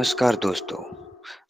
नमस्कार दोस्तों,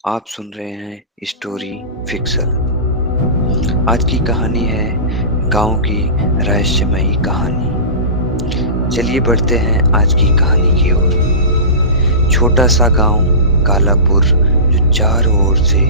आप सुन रहे हैं स्टोरी फिक्शन। आज की कहानी है गांव की रहस्यमयी कहानी। चलिए बढ़ते हैं आज की कहानी की ओर। छोटा सा गांव कालापुर जो चारों ओर से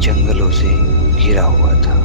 जंगलों से घिरा हुआ था।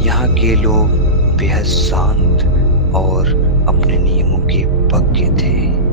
यहाँ के लोग बेहद शांत और अपने नियमों के पक्के थे।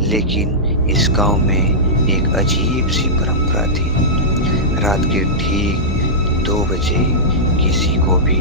लेकिन इस गांव में एक अजीब सी परंपरा थी। रात के ठीक 2 बजे किसी को भी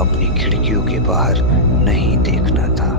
अपनी खिड़कियों के बाहर नहीं देखना था।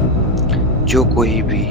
जो कोई भी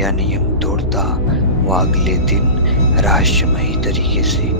यह नियम तोड़ता वो अगले दिन रहस्यमयी तरीके से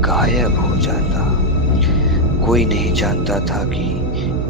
गायब हो जाता। कोई नहीं जानता था कि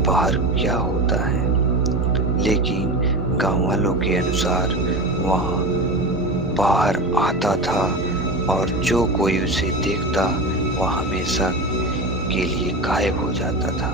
बाहर क्या होता है, लेकिन गांव वालों के अनुसार वहां बाहर आता था और जो कोई उसे देखता वह हमेशा के लिए गायब हो जाता था।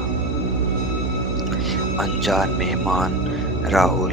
अनजान मेहमान राहुल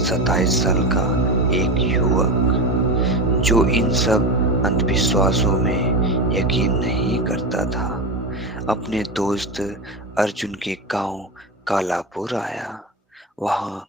27 साल का एक युवक जो इन सब अंधविश्वासों में यकीन नहीं करता था, अपने दोस्त अर्जुन के गांव कालापुर आया। वहां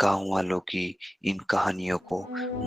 गांव वालों की इन कहानियों को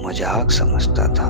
मजाक समझता था।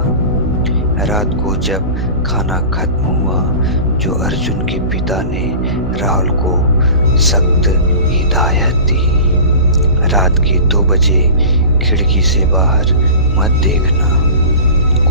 रात को जब खाना खत्म हुआ, जो अर्जुन के पिता ने राहुल को सख्त हिदायत दी, रात के 2 बजे खिड़की से बाहर मत देखना।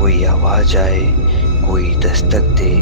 कोई आवाज आए, कोई दस्तक दे,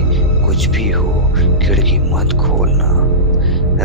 कुछ भी हो, खिड़की मत खोलना।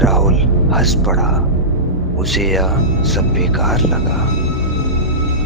राहुल हंस पड़ा। उसे यह सब बेकार लगा।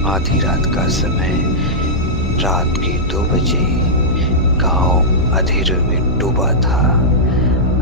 आधी रात का समय, रात के 2 बजे गांव अंधेरे में डूबा था।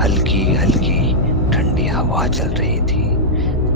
हल्की हल्की ठंडी हवा चल रही थी।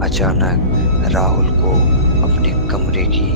अचानक राहुल को अपने कमरे की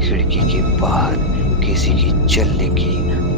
खिड़की के बाहर किसी की चलने की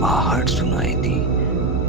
आहट सुनाई दी।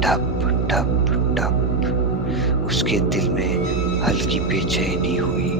ठप ठप ठप। उसके दिल में हल्की बेचैनी हुई,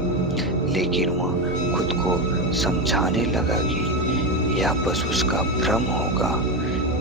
लेकिन वह खुद को समझाने लगा कि यह बस उसका भ्रम होगा।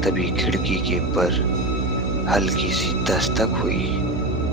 तभी खिड़की के पर हल्की सी दस्तक हुई।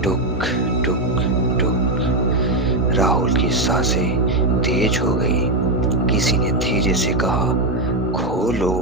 टुक टुक टुक। राहुल की सांसें तेज हो गई। किसी ने धीरे से कहा, खोलो,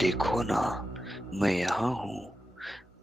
देखो ना, मैं यहाँ हूँ।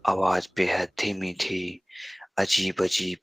आवाज बेहद धीमी थी, अजीब अजीब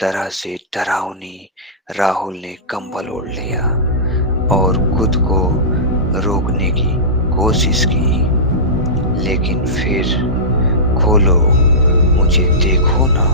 तरह से डरावनी। राहुल ने कंबल ओढ़ लिया और खुद को रोकने की कोशिश की, लेकिन फिर खोलो, मुझे देखो ना।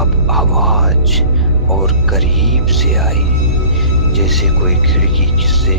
अब आवाज और करीब से आई, जैसे कोई खिड़की से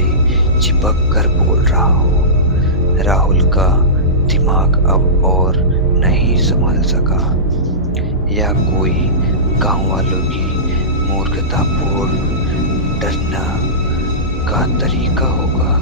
चिपक कर बोल रहा हो। राहुल का दिमाग अब और नहीं संभल सका। या कोई गांव वालों की मूर्खतापूर्ण डरना का तरीका होगा,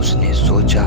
उसने सोचा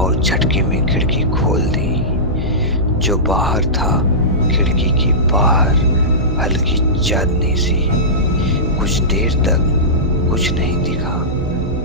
और झटके में खिड़की खोल दी। जो बाहर था, खिड़की के बाहर हल्की चांदनी सी। कुछ देर तक कुछ नहीं दिखा,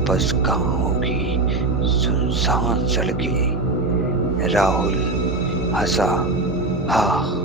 बस गांव की सुनसान सड़कें। राहुल हंसा, हाँ,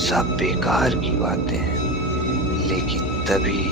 सब बेकार की बातें हैं। लेकिन तभी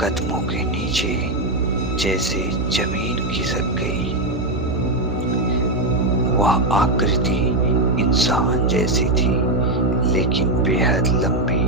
कदमों के नीचे जैसे जमीन खिसक गई। वह आकृति इंसान जैसी थी, लेकिन बेहद लंबी,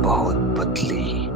बहुत पतली,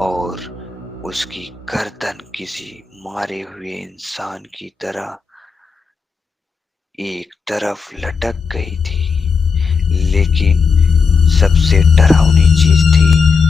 और उसकी गर्दन किसी मारे हुए इंसान की तरह एक तरफ लटक गई थी। लेकिन सबसे डरावनी चीज थी,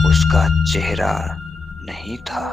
उसका चेहरा नहीं था।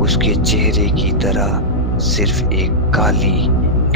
उसके चेहरे की तरह सिर्फ एक काली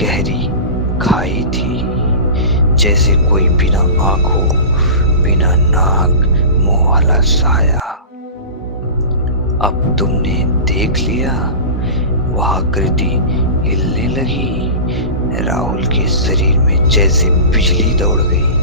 गहरी खाई थी, जैसे कोई बिना आंखों, बिना नाक, मुंह वाला साया। अब तुमने देख लिया, वह आकृति हिलने लगी। राहुल के शरीर में जैसे बिजली दौड़ गई।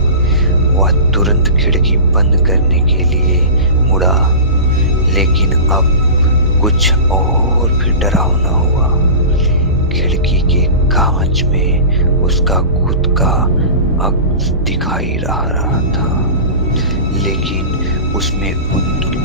वह तुरंत खिड़की बंद करने के लिए मुड़ा, लेकिन अब कुछ और भी डरावना हुआ। रहा था, लेकिन उसमें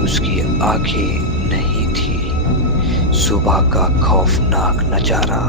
उसकी आंखें नहीं थी। सुबह का खौफनाक नजारा।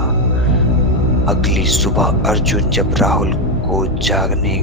अगली सुबह अर्जुन जब राहुल को जगाने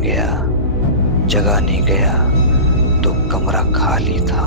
गया तो कमरा खाली था।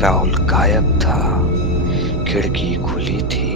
राहुल गायब था। खिड़की खुली थी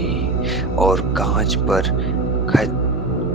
और कांच पर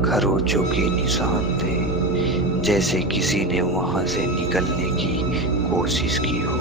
खरोंचों के निशान थे, जैसे किसी ने वहां से निकलने की कोशिश की हो।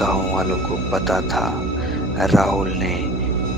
गांव वालों को पता था, राहुल ने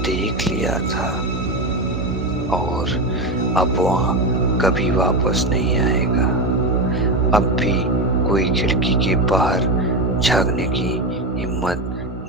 देख लिया था और अब वहां कभी वापस नहीं आएगा। अब भी कोई खिड़की के बाहर झांकने की हिम्मत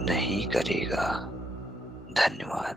नहीं करेगा। धन्यवाद।